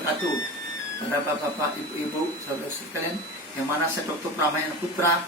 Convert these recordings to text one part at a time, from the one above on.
wabarakatuh. Pada bapak-bapak, ibu-ibu, saudara sekalian, yang mana saya Dr. Pramayana Putra,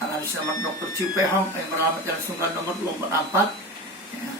analis nomor Dr. Chiu Pei Hong, yang beralamat Jalan Sunggal nomor 24,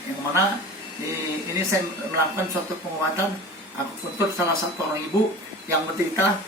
yang mana ini saya melakukan suatu pengobatan akupuntur salah satu orang ibu yang menderita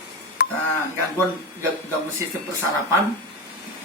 gangguan sistem persarapan,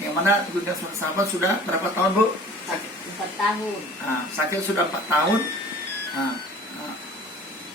yang mana gangguan persarapan sudah berapa tahun, Bu? 4 tahun. Sakit sudah 4 tahun.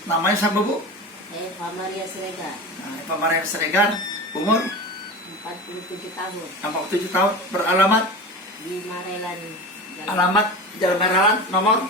Namanya siapa, Bu? Eva Maria Siregar. Eva Maria Siregar, umur 47 tahun. 47 tahun, beralamat Di Marelan. alamat Jalan Marelan nomor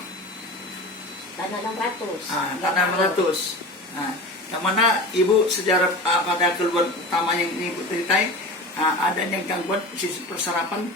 Tanah 600. Tanah 600. Yang mana ibu sejarah pada keluhan utama yang ibu ceritai, adanya gangguan sistem persarapan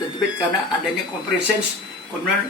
terjepit karena adanya compression kemudian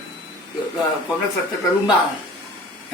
vertebra lumbal.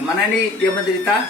Yang mana ini dia menderita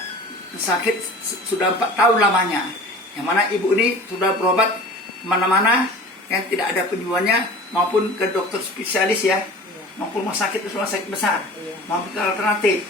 sakit sudah 4 tahun lamanya. Yang mana ibu ini sudah berobat kemana-mana, yang tidak ada penyembuhannya, maupun ke dokter spesialis ya, maupun rumah sakit besar, maupun ke alternatif,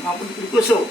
maupun ke kusuk.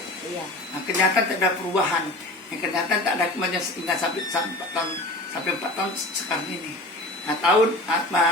Kenyataan tak ada perubahan, yang kenyataan tak ada kemajuan hingga sampai 4 tahun sekarang ini.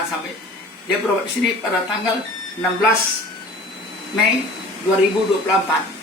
Sampai dia berobat di sini pada tanggal 16 Mei 2024.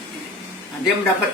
Dia mendapat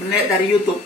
melihat dari YouTube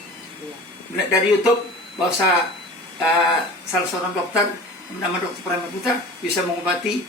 bahwa salah seorang dokter bernama Dr. Pramayana Putra bisa mengobati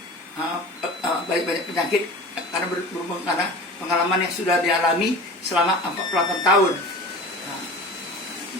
banyak penyakit karena berhubung karena pengalaman yang sudah dialami selama 48 tahun.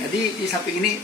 Jadi di samping ini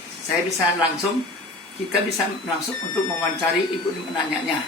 kita bisa langsung untuk mewawancari ibu ini menanyanya.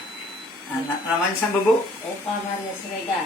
Namanya siapa, Bu? Eva Maria Siregar.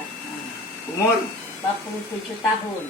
Umur 47 tahun.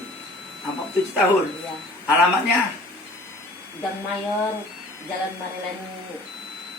47 tahun. Iya. Alamatnya Gang Mayor, Jalan Marelan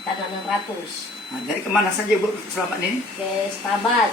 Tanah 600. Jadi kemana saja, Bu, selama ini? Ke Stabat,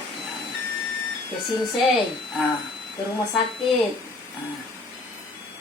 ke Sinseng, ke rumah sakit.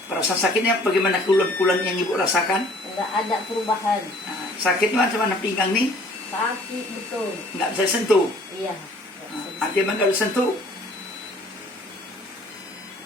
Perasa sakitnya bagaimana keluhan yang ibu rasakan? Enggak ada perubahan. Sakitnya macam mana pinggang nih? Sakit betul. Nggak bisa sentuh. Iya. Akibat nggak bisa sentuh.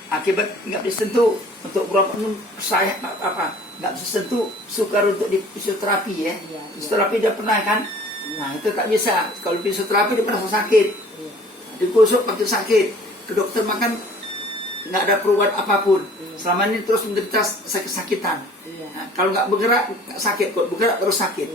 Akibat nggak bisa sentuh untuk beberapa saya nggak bisa sentuh, sukar untuk di fisioterapi ya. Fisioterapi dia pernah kan? Nah itu tak bisa. Kalau fisioterapi dia merasa sakit. Dikusuk pakai sakit. Ke dokter makan nggak ada perubahan apapun. Selama ini terus menderita sakit-sakitan. Nah, kalau nggak bergerak nggak sakit, kok bergerak terus sakit.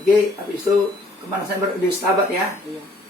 Oke, habis itu kemana saya di Stabat ya?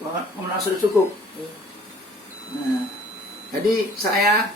Kemudian sudah cukup. Nah, jadi saya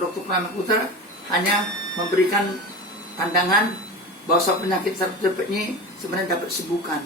Dr. Pramayana Putra hanya memberikan pandangan bahwa penyakit terjepit ini sebenarnya dapat disembuhkan,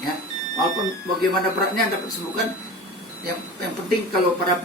ya. Walaupun bagaimana beratnya dapat disembuhkan. Yang penting kalau para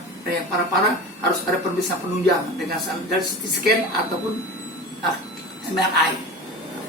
harus ada pemeriksaan penunjang dengan dari CT scan ataupun MRI.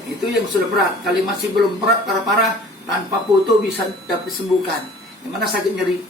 Itu yang sudah berat. Kalau masih belum berat, para tanpa foto bisa dapat disembuhkan. Yang mana sakit nyeri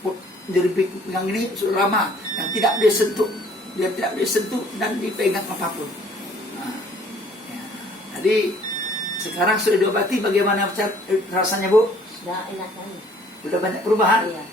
pinggang ini sudah lama, yang tidak tidak disentuh dan dipegang apapun. Jadi sekarang sudah diobati, bagaimana rasanya, Bu? Sudah enak kali. Sudah banyak perubahan. Iya.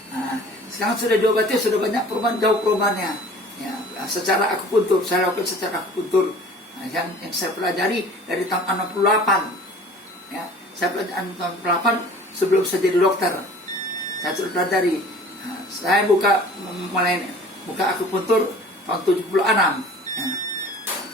Sekarang sudah diobati, sudah banyak perubahan, jauh perubahannya. Ya, secara akupuntur, saya lakukan secara akupuntur. Yang saya pelajari dari tahun 68. Ya, saya pelajari tahun 68 sebelum saya jadi dokter. Saya sudah pelajari. Saya buka akupuntur tahun 76. Ya.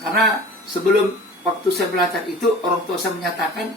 Karena sebelum waktu saya belajar itu, orang tua saya menyatakan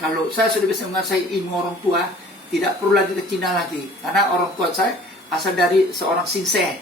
kalau saya sudah bisa menguasai ilmu orang tua, tidak perlu lagi ke Cina lagi. Karena orang tua saya asal dari seorang Sinsei,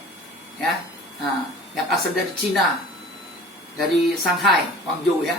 ya, yang asal dari Cina, dari Shanghai, Guangzhou ya.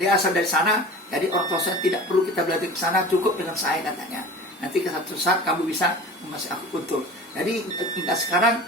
Dia asal dari sana, jadi orang tua saya tidak perlu kita belajar ke sana, cukup dengan saya katanya. Nanti ke satu saat kamu bisa menguasai akupuntur. Jadi hingga sekarang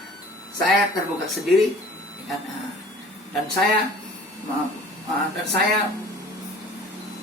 saya terbuka sendiri, dan saya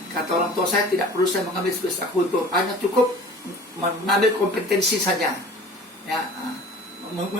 kata orang tua saya tidak perlu saya mengambil spesialis akupuntur, hanya cukup mengambil kompetensi saja, ya,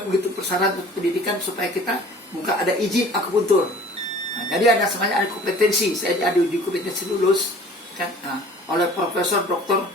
begitu persyaratan pendidikan supaya kita buka ada izin akupuntur. Jadi ada sebenarnya ada kompetensi, saya ada uji kompetensi lulus kan oleh Profesor Doktor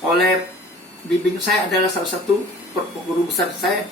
oleh bimbing saya adalah salah satu guru besar saya,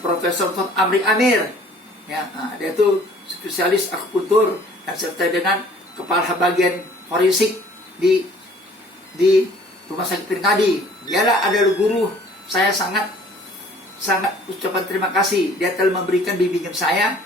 Profesor Dr. Amri Amir. Ya, dia itu spesialis akupuntur dan serta dengan kepala bagian forensik di Rumah Sakit Pirngadi. Dialah adalah guru saya, sangat ucapan terima kasih. Dia telah memberikan bimbingan saya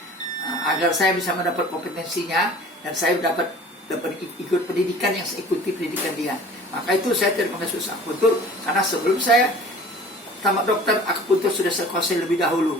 agar saya bisa mendapat kompetensinya dan saya dapat ikut pendidikan yang saya ikuti pendidikan dia. Maka itu saya terima kasih akupuntur, karena sebelum saya tamat dokter, akupuntur sudah saya kuasai lebih dahulu.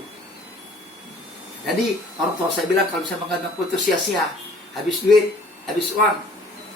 Jadi orang tua saya bilang kalau saya mengambil akupuntur sia-sia, habis duit, habis uang,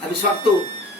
habis waktu.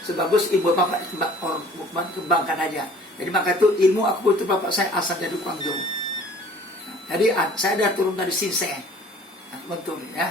Sebagus ibu bapak orang kembangkan aja. Jadi maka itu ilmu akupuntur bapak saya asal dari Guangzhou. Jadi saya dah turun dari Shinsei akupuntur, ya.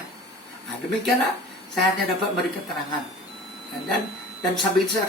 Demikianlah saya hanya dapat memberi keterangan. Dan sampai itu saya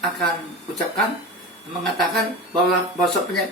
akan ucapkan, mengatakan bahwa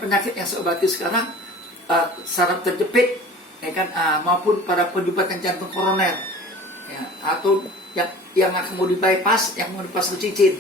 penyakit yang saya obati sekarang, saraf terjepit, ya kan, maupun pada penyumbatan jantung koroner, ya, atau yang akan mau di bypass, yang mau dipasang cincin.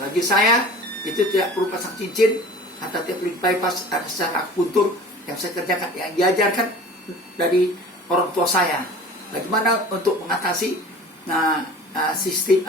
Bagi saya itu tidak perlu pasang cincin atau tidak perlu bypass, ada secara akupuntur yang saya kerjakan, yang diajarkan dari orang tua saya. Bagaimana untuk mengatasi sistem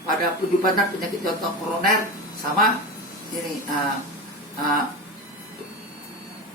pada penyumbatan penyakit jantung koroner sama ini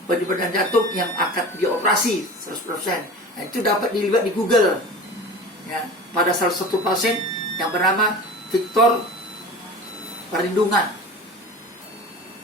penyumbatan jantung yang akan dioperasi 100%. Nah, itu dapat dilihat di Google. Ya, pada salah satu pasien yang bernama Victor Perlindungan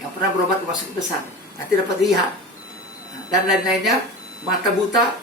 yang pernah berobat di rumah sakit besar, nanti dapat lihat. Dan lain-lainnya, mata buta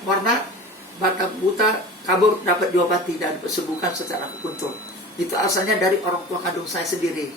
kabur dapat diobati dan disembuhkan secara akupuntur. Itu asalnya dari orang tua kandung saya sendiri.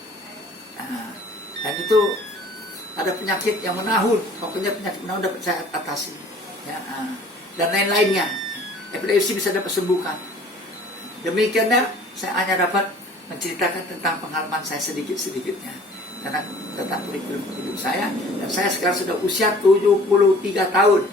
Dan itu ada penyakit yang menahun, pokoknya penyakit menahun dapat saya atasi, ya, dan lain-lainnya. Epilepsi bisa dapat sembuhkan. Demikianlah saya hanya dapat menceritakan tentang pengalaman saya sedikit-sedikitnya tentang kurikulum hidup saya. Dan saya sekarang sudah usia 73 tahun.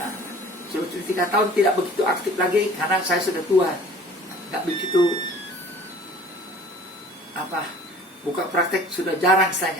Nah, 73 tahun tidak begitu aktif lagi karena saya sudah tua. Tidak begitu buka praktek sudah jarang, saya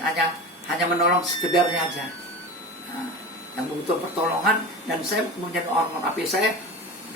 hanya menolong sekedarnya aja. Yang membutuhkan pertolongan, dan saya punya orang HP saya,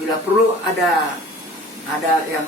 bila perlu ada yang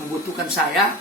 membutuhkan saya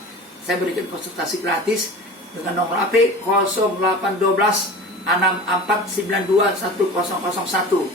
berikan konsultasi gratis dengan nomor HP 0812 6492 1001.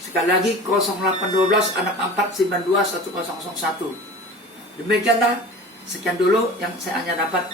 Sekali lagi 0812 6492 1001. Demikianlah, sekian dulu yang saya hanya dapat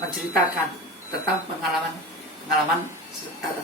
menceritakan tentang pengalaman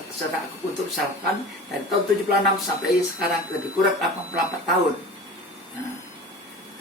secara akupuntur saya lakukan dari tahun 76 sampai sekarang lebih kurang 84 tahun.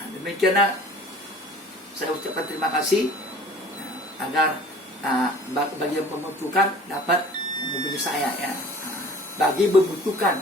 Demikianlah saya ucapkan terima kasih, agar bagi yang membutuhkan dapat menghubungi saya, ya. Bagi membutuhkan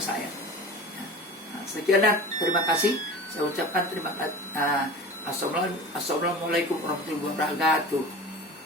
saya. Sekian, terima kasih. Saya ucapkan terima kasih. Assalamualaikum warahmatullahi wabarakatuh.